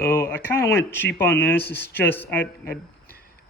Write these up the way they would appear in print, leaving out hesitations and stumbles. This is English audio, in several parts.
So I kind of went cheap on this. It's just I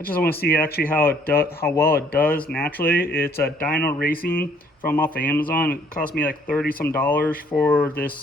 just want to see actually how well it does naturally. It's a Dyno Racing from off of Amazon. It cost me like 30 some dollars for this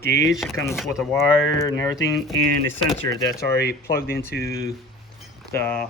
gauge. It comes with a wire and everything, and a sensor that's already plugged into the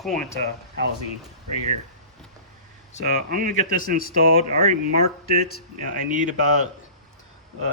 coolant housing right here. So I'm gonna get this installed. I already marked it. I need about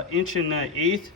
inch and an eighth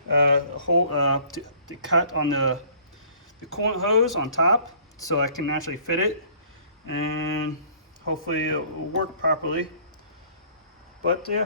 hole to cut on the coolant hose on top, so I can actually fit it, and hopefully it will work properly. But yeah,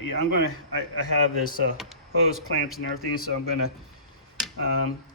yeah, I have this hose clamps and everything, so I'm gonna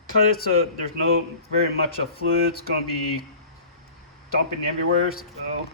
cut it so there's no very much of fluid. It's gonna be dumping everywhere. So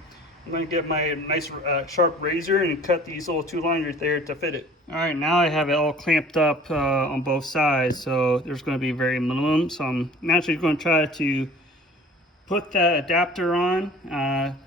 I'm going to get my nice sharp razor and cut these little two lines right there to fit it. All right, now I have it all clamped up on both sides, so there's going to be very minimum. So I'm naturally going to try to put that adapter on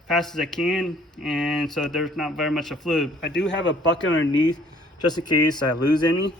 fast as I can, and so there's not very much of fluid. I do have a bucket underneath just in case I lose any.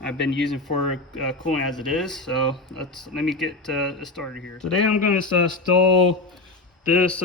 I've been using for coolant as it is, so let me get started here. Today I'm going to install this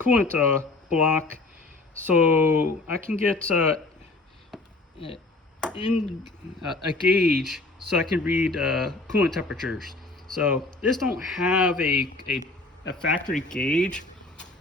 coolant block so I can get in a gauge so I can read coolant temperatures. So this don't have a factory gauge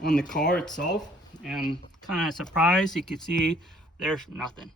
on the car itself, and I'm kind of surprised. You can see there's nothing.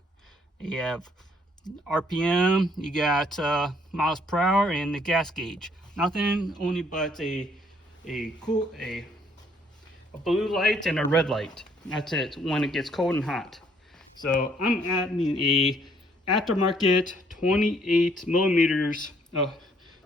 You have RPM, you got miles per hour, and the gas gauge. Nothing, only but a blue light and a red light. That's it when it gets cold and hot. So I'm adding a aftermarket 28 millimeters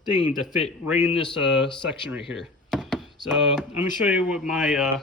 thing to fit right in this section right here. So I'm gonna show you what my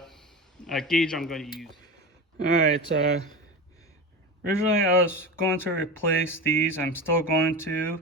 gauge I'm going to use. All right. Originally I was going to replace these. I'm still going to,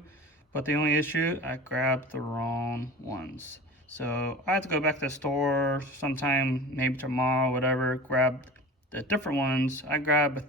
but the only issue, I grabbed the wrong ones. So I have to go back to the store sometime, maybe tomorrow, whatever, grab the different ones. I grabbed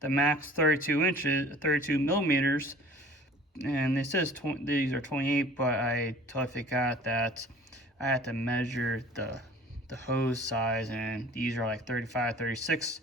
the max 32 millimeters, and it says these are 28, but I totally forgot that I had to measure the hose size, and these are like 36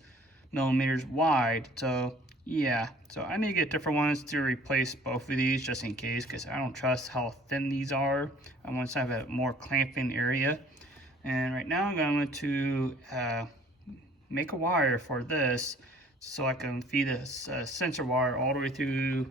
millimeters wide. So yeah, so I need to get different ones to replace both of these just in case, because I don't trust how thin these are. I want to have a more clamping area. And right now I'm going to make a wire for this so I can feed this sensor wire all the way through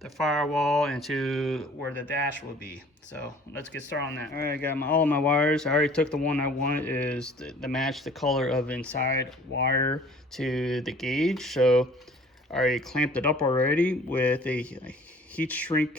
the firewall and to where the dash will be. So let's get started on that. All right, I got all of my wires. I already took the one I want is to match the color of inside wire to the gauge. So I already clamped it up already with a heat shrinked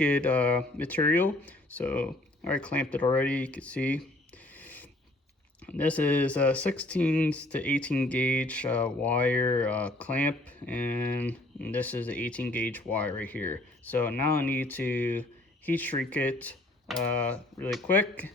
material. So I already clamped it already, you can see. This is a 16 to 18 gauge wire clamp, and this is the 18 gauge wire right here. So now I need to heat shrink it really quick,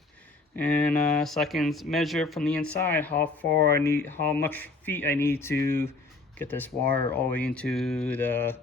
and so I can measure from the inside how much feet I need to get this wire all the way into the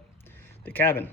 cabin.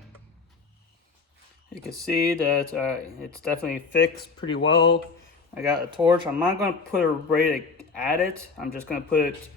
You can see that it's definitely fixed pretty well. I got a torch. I'm not going to put it right at it. I'm just going to put it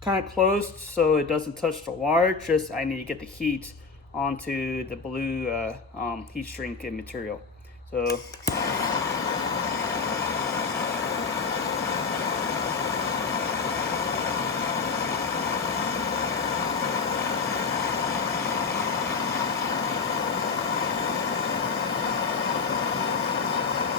kind of close so it doesn't touch the wire. Just I need to get the heat onto the blue heat shrink material. So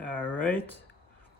all right,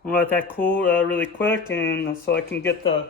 I'm gonna let that cool really quick, and so I can get the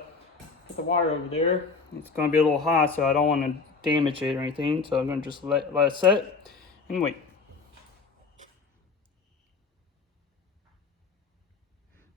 wire over there. It's gonna be a little hot, so I don't want to damage it or anything. So I'm gonna just let it set and wait.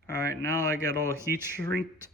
All right, now I got all heat shrinked.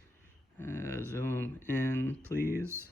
Zoom in, please,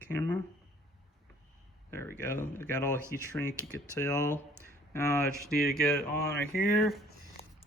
camera. There we go. I got all heat shrink. You could tell. Now I just need to get it on right here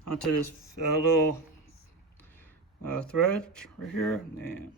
onto this little thread right here. And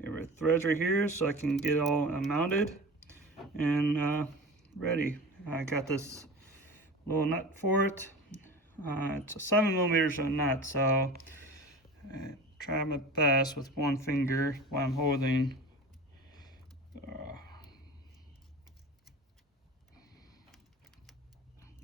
there are threads right here, so I can get it all mounted. and ready. I got this little nut for it. It's a 7mm nut, so I try my best with one finger while I'm holding.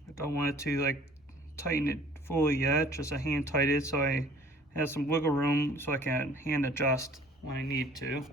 I don't want it to like tighten it fully yet, just a hand tighten it so I have some wiggle room so I can hand adjust when I need to.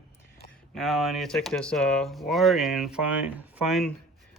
Now I need to take this wire and find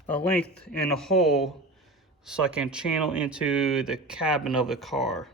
a length in a hole so I can channel into the cabin of the car.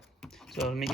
So let me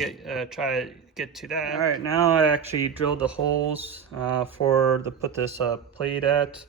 try to get to that. All right, now I actually drilled the holes to put this plate at.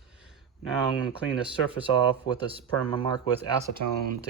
Now I'm going to clean the surface off with this permanent mark with acetone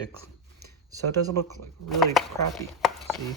so it doesn't look like really crappy. See?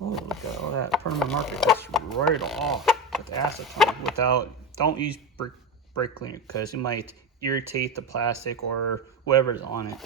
Oh, look at all that permanent marker just right off with acetone. Don't use brake cleaner because it might irritate the plastic or whatever's on it.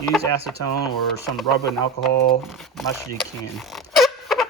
Use acetone or some rubber and alcohol much as you can.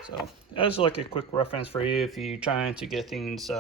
So that's like a quick reference for you if you're trying to get things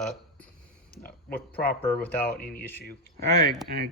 look proper without any issue. All right, I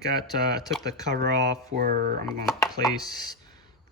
took the cover off where I'm going to place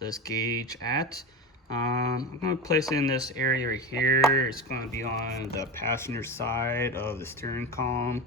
this gauge at. I'm going to place it in this area right here. It's going to be on the passenger side of the steering column.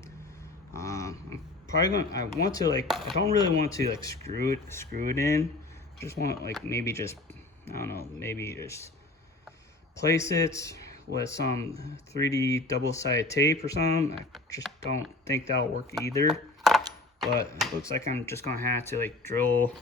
I'm probably going to, I don't really want to like screw it in. Just want like maybe just place it with some 3D double-sided tape or something. I just don't think that'll work either. But it looks like I'm just going to have to like drill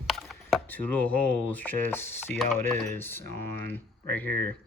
2 little holes, just see how it is on right here.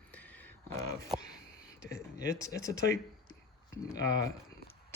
It's a tight, to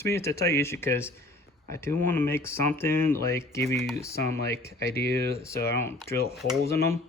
me it's a tight issue because I do want to make something like give you some like idea so I don't drill holes in them.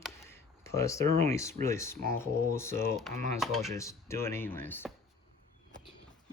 Plus they're only really small holes, so I might as well just do it anyways.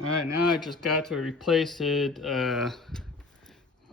Alright, now I just got to replace it.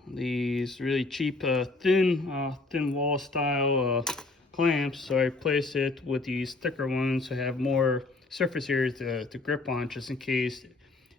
These really cheap thin wall style clamps, so I replaced it with these thicker ones to have more surface area to grip on, just in case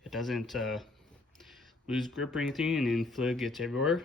it doesn't lose grip or anything and then fluid gets everywhere.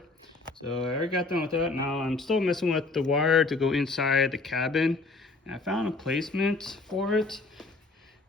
So I already got done with that. Now I'm still messing with the wire to go inside the cabin, and I found a placement for it.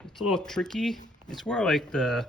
It's a little tricky. It's where like the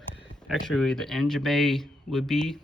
engine bay would be.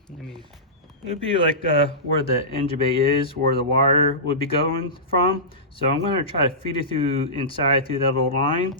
It would be like where the engine bay is, where the wire would be going from. So I'm going to try to feed it inside through that little line,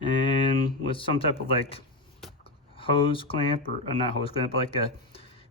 and with some type of like hose clamp, or not hose clamp, but like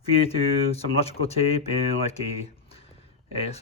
feed it through some electrical tape and like a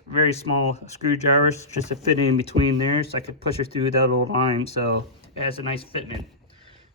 very small screwdriver just to fit in between there, so I could push it through that little line so it has a nice fitment.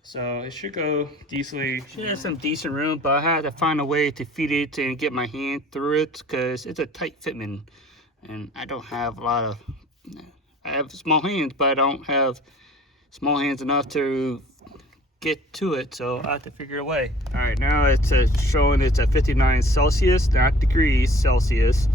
So it should go decently. Should have some decent room, but I had to find a way to feed it and get my hand through it because it's a tight fitment, and I don't have I have small hands, but I don't have small hands enough to get to it, so I have to figure a way. All right, now it's showing it's at 59 Celsius, not degrees Celsius.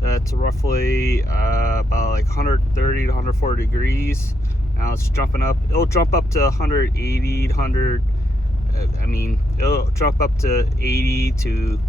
That's roughly about like 130 to 140 degrees. Now it's jumping up. It'll jump up to 180, it'll jump up to 80 to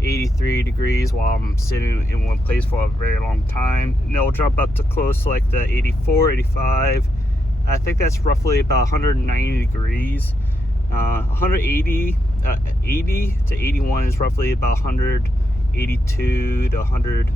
83 degrees while I'm sitting in one place for a very long time. And it'll jump up to close to like the 84, 85. I think that's roughly about 190 degrees. 180, 80 to 81 is roughly about 182 to 100.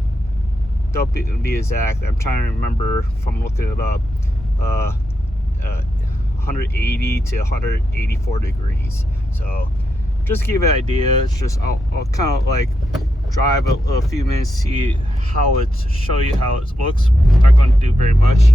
Don't be exact. I'm trying to remember from looking it up. 180 to 184 degrees. So just to give you an idea, it's just I'll kind of like drive a few minutes, show you how it looks. I'm not going to do very much.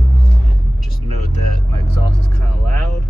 Just note that my exhaust is kind of loud.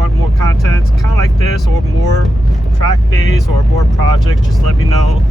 want more content kind of like this, or more track based, or more projects, just let me know.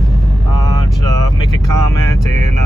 Just, make a comment and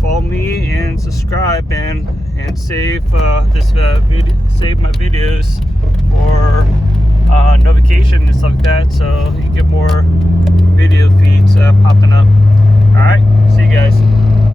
follow me and subscribe and save this video, save my videos for notification and stuff like that, so you get more video feeds popping up.